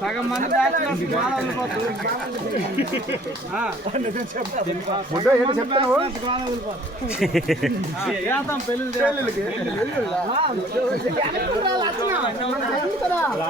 సగం మంది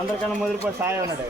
అందరికన్నా మొదలుపోయి సాయం ఉన్నాడు.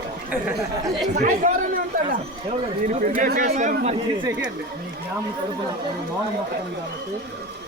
గ్రామం తరఫున మౌనం మొక్కడం కాబట్టి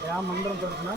గ్రామం అందరం తరఫున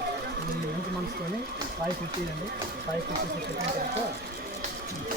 మంచి మనసుకొని సాయి కుట్టియండి. సాయి కుట్టేసి పెట్టిన తర్వాత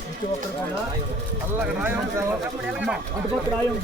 ప్రతి ఒక్కరు కూడా అటుపక్క రాయం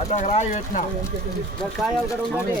అట్లా రాయి పెట్టిన కాయాలు కూడా ఉండాలి.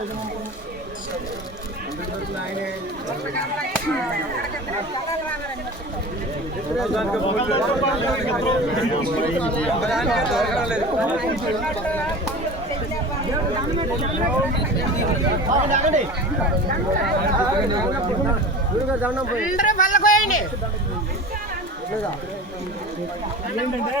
ఏంటంటే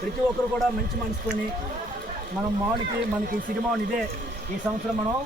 ప్రతి ఒక్కరు కూడా మంచి మనసుకొని మనం మామిడికి మనకి సిరిమావుని ఇదే ఈ సంవత్సరం మనం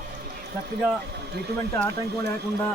చక్కగా ఎటువంటి ఆటంకం లేకుండా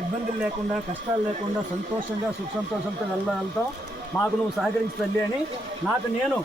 ఇబ్బందులు లేకుండా కష్టాలు లేకుండా సంతోషంగా సుఖ సంతోషంతో వెళ్తాం. మాకు నువ్వు సహకరించి తల్లి అని నాకు నేను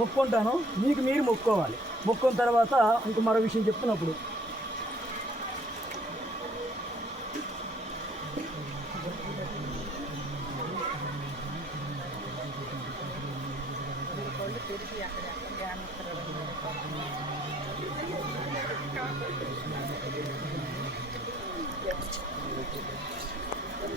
మొక్కుంటాను, మీకు మీరు మొక్కుకోవాలి. మొక్కున్న తర్వాత ఇంకో మరో విషయం చెప్తున్నప్పుడు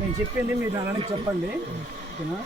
నేను చెప్పింది మీరు నాన్నకి చెప్పండి. ఓకేనా?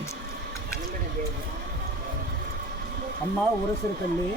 అమ్మ ఊరసిరి తల్లి,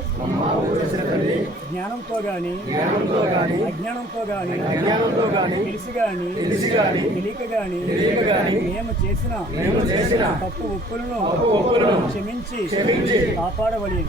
జ్ఞానంతో గాని అజ్ఞానంతో గాని తెలిసి గాని తెలియక గాని మేము చేసిన తప్పు ఒప్పులను క్షమించి కాపాడవలి.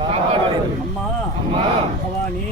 అమ్మా భవాని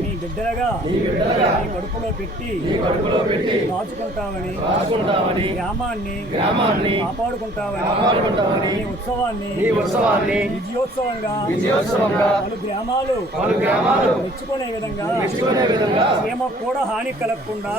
నీ బిడ్డలుగా నీ కడుపులో పెట్టి దాచుకుంటావని గ్రామాన్ని కాపాడుకుంటావని నీ ఉత్సవాన్ని విజయోత్సవంగా పలు గ్రామాలు మెచ్చుకునే విధంగా సీమ కూడా హాని కలగకుండా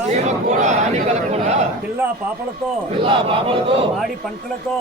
పిల్ల పాపలతో పాడి పంటలతో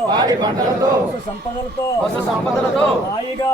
సంపదలతో హాయిగా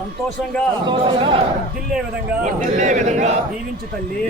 సంతోషంగా వర్ధిల్లే విధంగా దీవించు తల్లి.